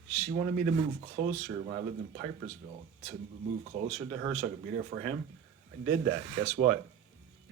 She wanted me to move closer when I lived in Pipersville, to move closer to her so I could be there for him. I did that. Guess what?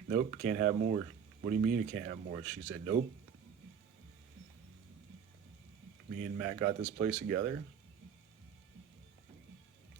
Nope, can't have more. What do you mean you can't have more? She said, nope. Me and Matt got this place together.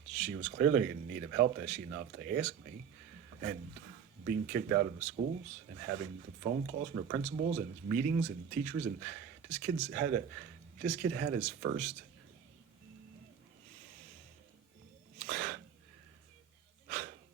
She was clearly in need of help, that she enough to ask me. And being kicked out of the schools and having the phone calls from the principals and meetings and teachers, and this kid had his first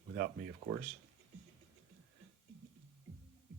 without me, of course.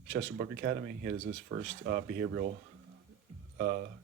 Chesterbrook Academy. He has his first behavioral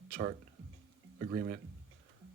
chart agreement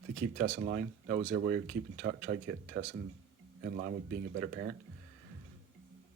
to keep Tess in line. That was their way of try to get Tess in line with being a better parent.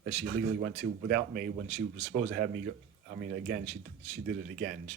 That she legally went to without me when she was supposed to have me. I mean, again, she did it again.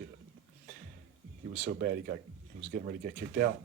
He was so bad he was getting ready to get kicked out.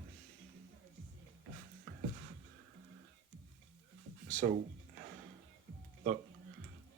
So, look,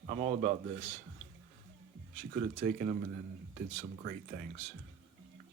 I'm all about this. She could have taken him and then did some great things.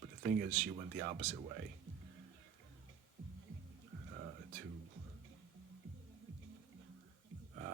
But the thing is, she went the opposite way.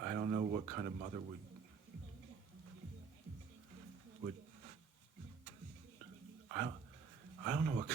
I don't know what kind of mother would I don't know what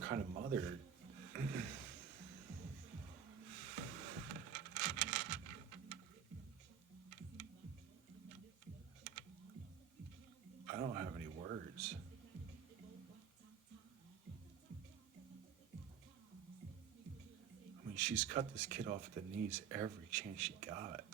kind of mother I don't have any words. I mean, she's cut this kid off at the knees every chance she got.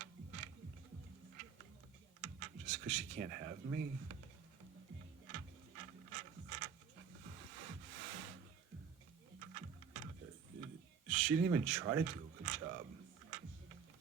Just because she can't have me? She didn't even try to do a good job.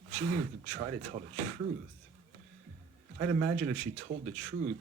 She didn't even try to tell the truth. I'd imagine if she told the truth,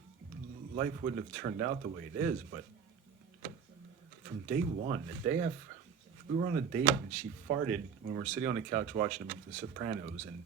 life wouldn't have turned out the way it is, but from day one, the day after, we were on a date and she farted when we were sitting on the couch watching The Sopranos, and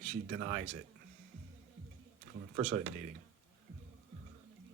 she denies it. When we first started dating,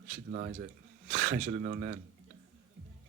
she denies it. I should have known then.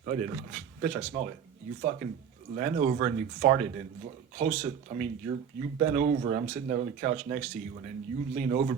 No, I didn't. Bitch, I smelled it. You fucking leaned over and you farted and close to. I mean, you bent over. I'm sitting there on the couch next to you, and then you lean over.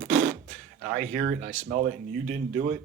And I hear it and I smell it, and you didn't do it.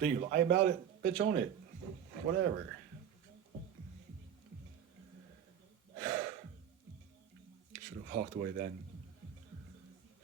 Then you lie about it. Bitch, own it. Whatever. Should have walked away then.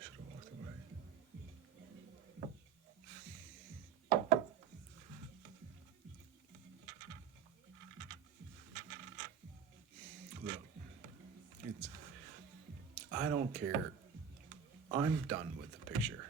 Should have walked away. Look, I don't care. I'm done with the picture.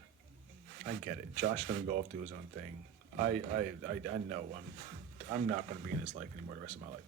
I get it. Josh's gonna go off do his own thing. I know I'm not gonna be in his life anymore the rest of my life.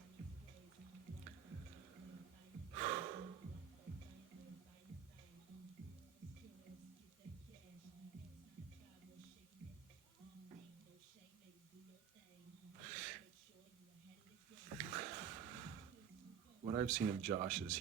What I've seen of Josh is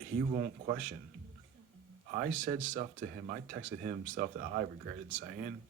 he won't question. I said stuff to him, I texted him stuff that I regretted saying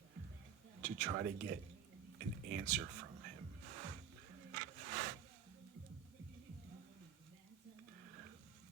to try to get an answer from him.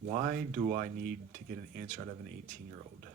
Why do I need to get an answer out of an 18-year-old?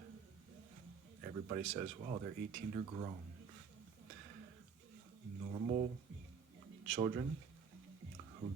Everybody says, well, they're 18, they're grown. Normal children who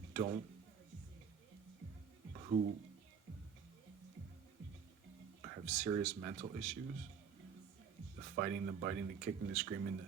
have serious mental issues, the fighting, the biting, the kicking, the screaming,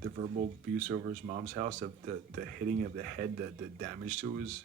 the verbal abuse over his mom's house, the hitting of the head, the damage to his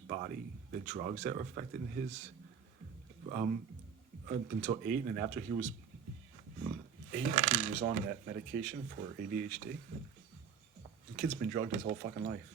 body, the drugs that were affecting his up until 8, and after he was 8, he was on that medication for ADHD. The kid's been drugged his whole fucking life.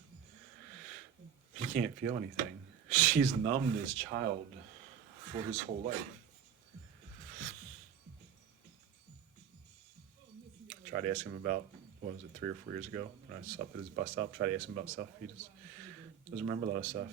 He can't feel anything. She's numbed his child for his whole life. Tried to ask him about, what was it, 3 or 4 years ago when I stopped at his bus stop. Tried to ask him about stuff. He just doesn't remember a lot of stuff.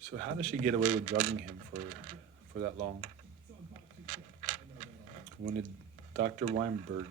So how does she get away with drugging him for that long? When did Dr. Weinberg,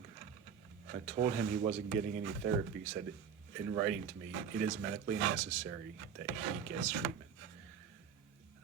I told him he wasn't getting any therapy, he said in writing to me, it is medically necessary that he gets treatment.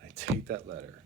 And I take that letter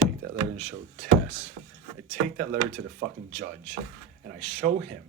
and show Tess. I take that letter to the fucking judge and I show him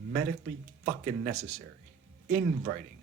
medically fucking necessary in writing.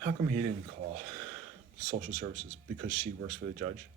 How come he didn't call social services? Because she works for the judge?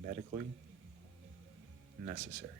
Medically necessary.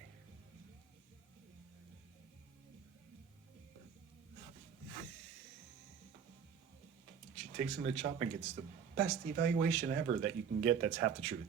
She takes him to CHOP and gets the best evaluation ever that you can get that's half the truth.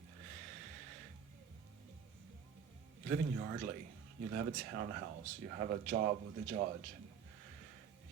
You live in Yardley. You have a townhouse. You have a job with the judge. And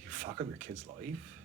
you fuck up your kid's life?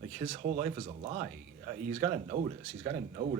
Like, his whole life is a lie. He's got to know this. He's got to know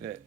that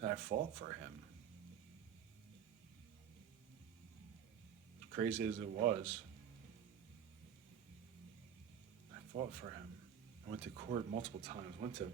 And I fought for him. Crazy as it was, I fought for him. I went to court multiple times, went to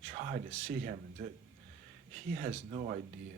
try to see him, and he has no idea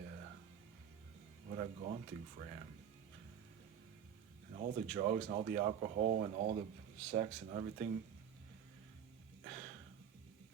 what I've gone through for him. And all the drugs and all the alcohol and all the sex and everything.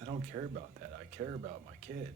I don't care about that. I care about my kid.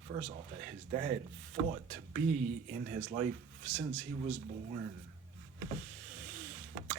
First off, that his dad fought to be in his life since he was born.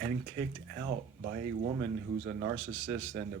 And kicked out by a woman who's a narcissist and a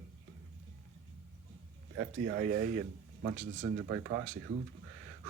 FDIA and Munchausen syndrome by proxy. Who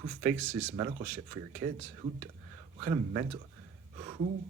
fakes this medical shit for your kids? What kind of mental? Who?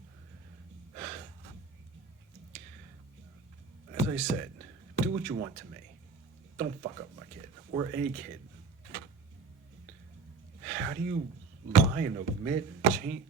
As I said, do what you want to me. Don't fuck up my kid or a kid. How do you lie and omit and change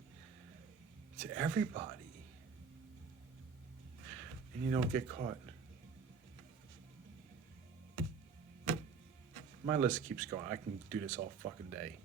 to everybody? And you don't get caught. My list keeps going. I can do this all fucking day.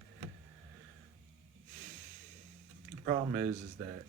The problem is that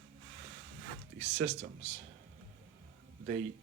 these systems, it's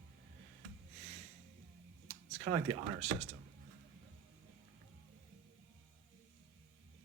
kind of like the honor system.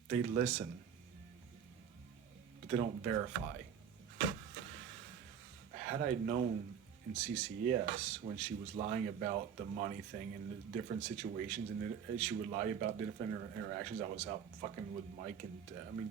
They listen, but they don't verify. Had I known in CCS when she was lying about the money thing and the different situations, and she would lie about the different interactions. I was out fucking with Mike, and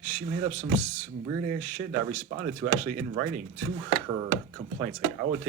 she made up some weird ass shit that I responded to actually in writing to her complaints. Like I would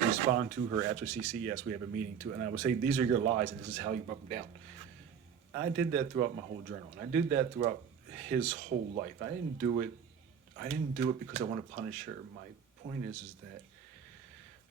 respond to her after CCS. We have a meeting too, and I would say, "These are your lies, and this is how you broke them down." I did that throughout my whole journal, and I did that throughout his whole life. I didn't do it because I want to punish her. My point is that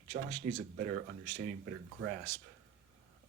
Josh needs a better understanding, better grasp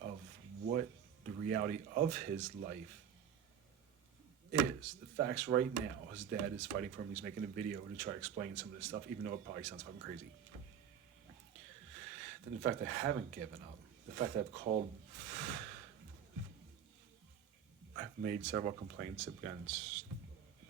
of what the reality of his life is. The facts right now, his dad is fighting for him. He's making a video to try to explain some of this stuff, even though it probably sounds fucking crazy. Then the fact I haven't given up, the fact that I've made several complaints against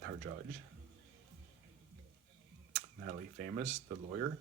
her judge, Natalie Famous, the lawyer,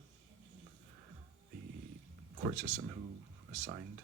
the court system who assigned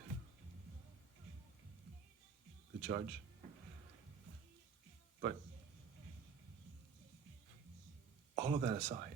the judge. But all of that aside,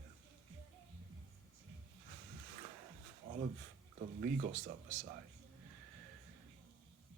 all of the legal stuff aside,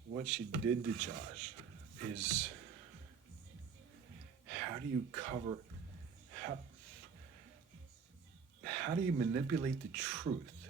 what she did to Josh is, how do you manipulate the truth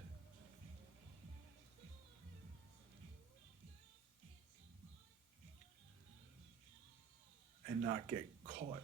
and not get caught?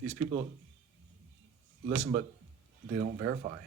These people listen, but they don't verify.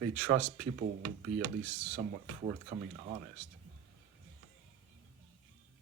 They trust people will be at least somewhat forthcoming and honest.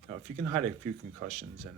Now, if you can hide a few concussions and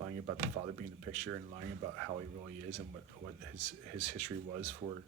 lying about the father being in the picture and lying about how he really is and what his history was for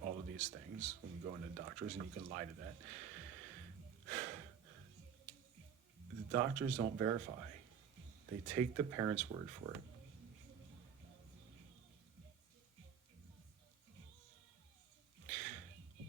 all of these things, when you go into doctors and you can lie to that, the doctors don't verify. They take the parent's word for it.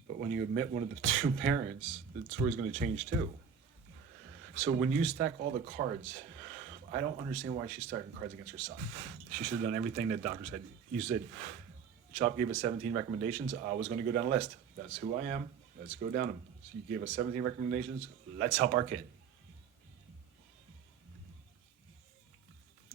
But when you admit one of the two parents, the story's going to change too. So when you stack all the cards, I don't understand why she's stacking cards against her son. She should have done everything that doctor said. You said, CHOP gave us 17 recommendations. I was going to go down a list. That's who I am. Let's go down them. So you gave us 17 recommendations. Let's help our kid.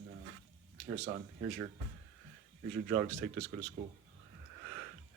No. Here, son. Here's your drugs. Take this, go to school.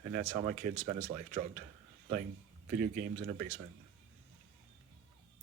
And that's how my kid spent his life, drugged, playing video games in her basement.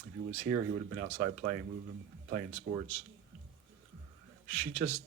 If he was here, he would have been outside playing. We would have been playing sports. She just...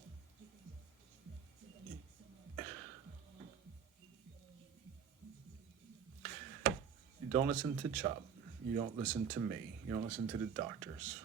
You don't listen to CHOP. You don't listen to me. You don't listen to the doctors.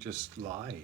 just lie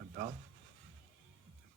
about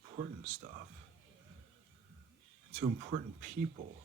important stuff to important people.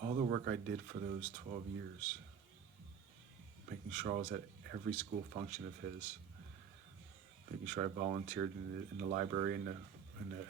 All the work I did for those 12 years, making sure I was at every school function of his, making sure I volunteered in the library and the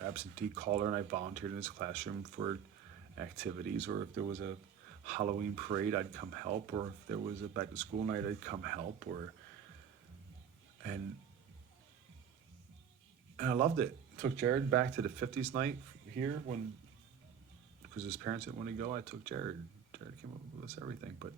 absentee caller, and I volunteered in his classroom for activities, or if there was a Halloween parade, I'd come help, or if there was a back to school night, I'd come help, and I loved it. Took Jared back to the 50s night here because his parents didn't want to go. I took Jared. Jared came up with us everything, but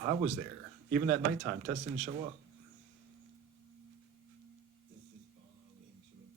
I was there. Even at nighttime, Tess didn't show up.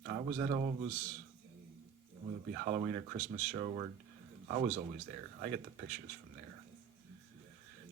I was at all was, whether it be Halloween or Christmas show, or I was always there. I get the pictures from there.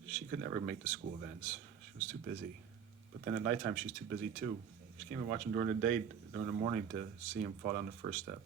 She could never make the school events. She was too busy. But then at nighttime, she's too busy too. She can't even watch him during the day, during the morning, to see him fall down the first step.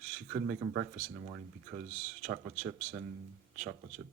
She couldn't make him breakfast in the morning because chocolate chips and chocolate chip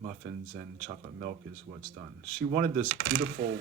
muffins and chocolate milk is what's done. She wanted this beautiful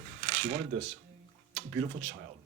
child,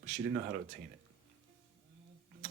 but she didn't know how to attain it.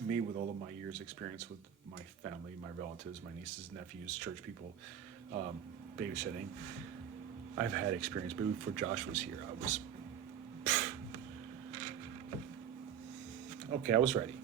Me, with all of my years' experience with my family, my relatives, my nieces, nephews, church people, babysitting, I've had experience. But before Josh was here, I was okay. I was ready.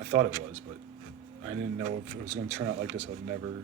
I thought it was, but I didn't know if it was going to turn out like this. I'd never.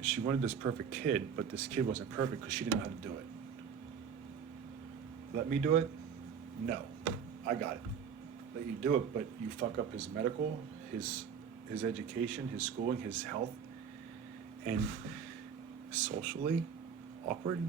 She wanted this perfect kid, but this kid wasn't perfect because she didn't know how to do it. Let me do it? No. I got it. Let you do it, but you fuck up his medical, his education, his schooling, his health, and socially awkward.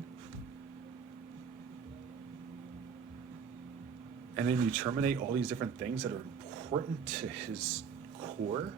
And then you terminate all these different things that are important to his core.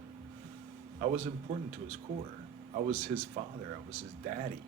I was important to his core. I was his father. I was his daddy.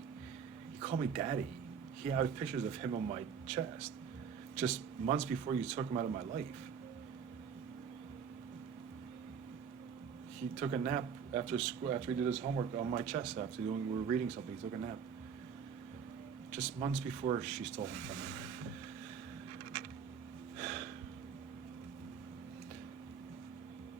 He called me daddy. He had pictures of him on my chest just months before you took him out of my life. He took a nap after school, after he did his homework on my chest, we were reading something. He took a nap. Just months before she stole him from me.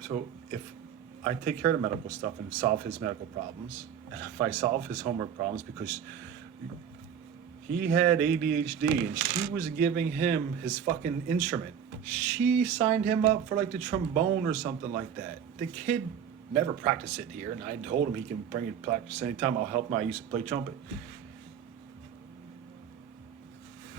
So if I take care of the medical stuff and solve his medical problems, and if I solve his homework problems, because he had ADHD and she was giving him his fucking instrument. She signed him up for like the trombone or something like that. The kid never practiced it here, and I told him he can bring it practice anytime. I'll help him. I used to play trumpet.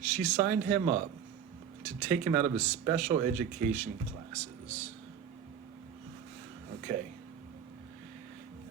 She signed him up to take him out of his special education classes. Okay.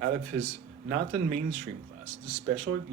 Out of his, not the mainstream class, the special,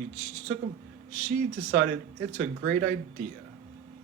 she decided it's a great idea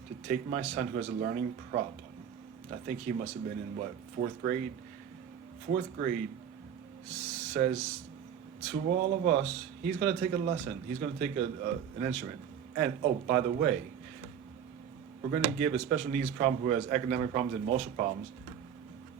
to take my son who has a learning problem. I think he must have been in fourth grade? Fourth grade says to all of us, he's gonna take a lesson. He's gonna take an instrument. And, oh, by the way, we're gonna give a special needs problem who has academic problems and emotional problems,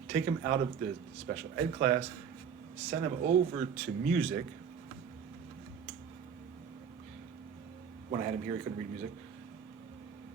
take him out of the special ed class, send him over to music. When I had him here, he couldn't read music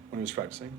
when he was practicing.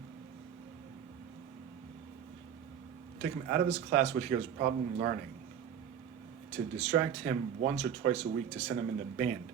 Take him out of his class, which he has problem learning, to distract him once or twice a week to send him in the band.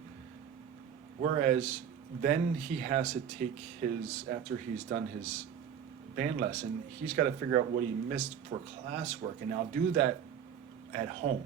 Whereas then he has to take after he's done his band lesson, he's got to figure out what he missed for classwork, and I'll do that at home.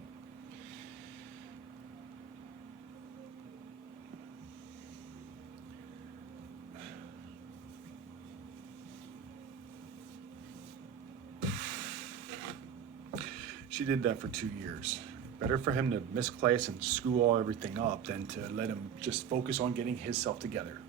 She did that for 2 years. Better for him to miss class and screw everything up than to let him just focus on getting himself together.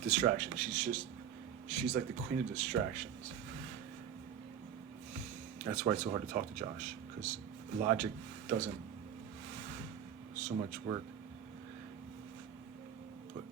Distraction. She's like the queen of distractions. That's why it's so hard to talk to Josh, because logic doesn't so much work. But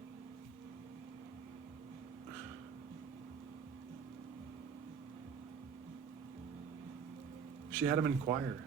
she had him in choir.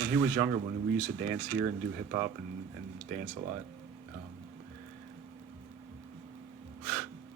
When he was younger, when we used to dance here and do hip hop and dance a lot,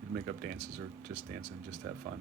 we'd make up dances or just dance and just have fun.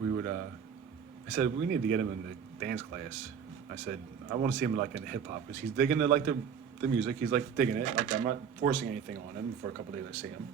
We would, I said, we need to get him in the dance class. I said, I want to see him like in hip hop because he's digging it, like the music. He's like digging it. Like I'm not forcing anything on him. For a couple days I see him,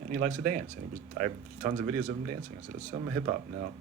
and he likes to dance. And I have tons of videos of him dancing. I said, let's some hip hop. No,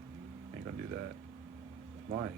ain't gonna do that. Why?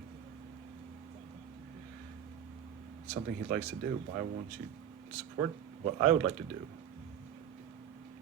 It's something he likes to do. Why won't you support what I would like to do?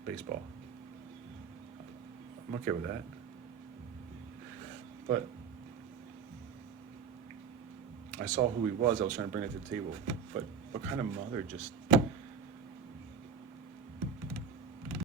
Baseball. I'm okay with that. But I saw who he was. I was trying to bring it to the table. But what kind of mother just